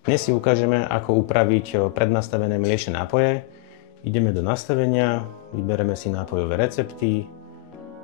Dnes si ukážeme, ako upraviť prednastavené mliečne nápoje. Ideme do nastavenia, vybereme si nápojové recepty,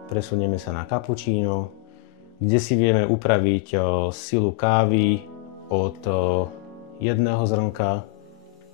presunieme sa na cappuccino, kde si vieme upraviť silu kávy od jedného zrnka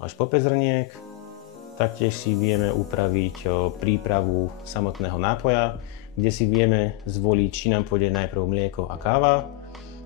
až po 5 zrniek. Taktiež si vieme upraviť prípravu samotného nápoja, kde si vieme zvoliť, či nám pôjde najprv mlieko a káva,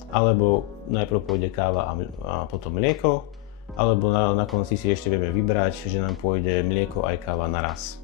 alebo najprv pôjde káva a potom mlieko, alebo na konci si ešte vieme vybrať, že nám pôjde mlieko aj káva naraz.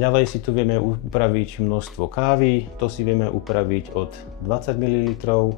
Ďalej si tu vieme upraviť množstvo kávy, to si vieme upraviť od 20 ml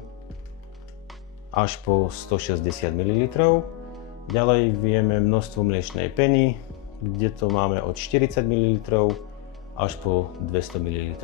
až po 160 ml. Ďalej vieme množstvo mliečnej peny, kde to máme od 40 ml až po 200 ml.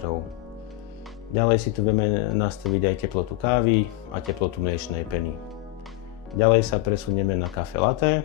Ďalej si tu vieme nastaviť aj teplotu kávy a teplotu mliečnej peny. Ďalej sa presunieme na kafe latte,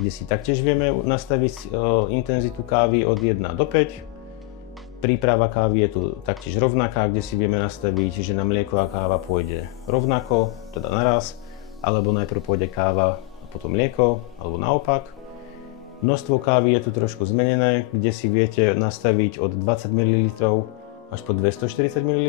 kde si taktiež vieme nastaviť intenzitu kávy od 1 do 5. Príprava kávy je tu taktiež rovnaká, kde si vieme nastaviť, že na mlieko a káva pôjde rovnako, teda naraz, alebo najprv pôjde káva a potom mlieko, alebo naopak. Množstvo kávy je tu trošku zmenené, kde si viete nastaviť od 20 ml až po 240 ml.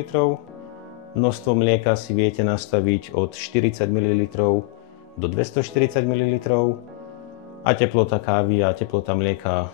Množstvo mlieka si viete nastaviť od 40 ml do 240 ml. A teplota kávy a teplota mlieka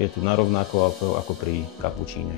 je tu narovnako ako pri cappuccine.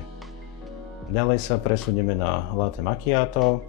Ďalej sa presunieme na latte macchiato,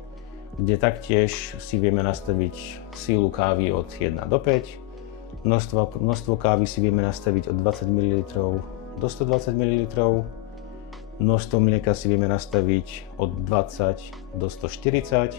kde taktiež si vieme nastaviť sílu kávy od 1 do 5. Množstvo kávy si vieme nastaviť od 20 ml do 120 ml. Množstvo mlieka si vieme nastaviť od 20 do 140.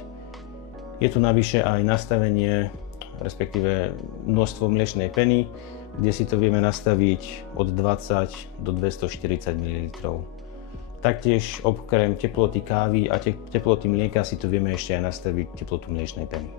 Je tu navyše aj nastavenie, respektíve množstvo mliečnej peny, kde si to vieme nastaviť od 20 do 240 ml. Taktiež okrem teploty kávy a teploty mlieka si tu vieme ešte aj nastaviť teplotu mliečnej peny.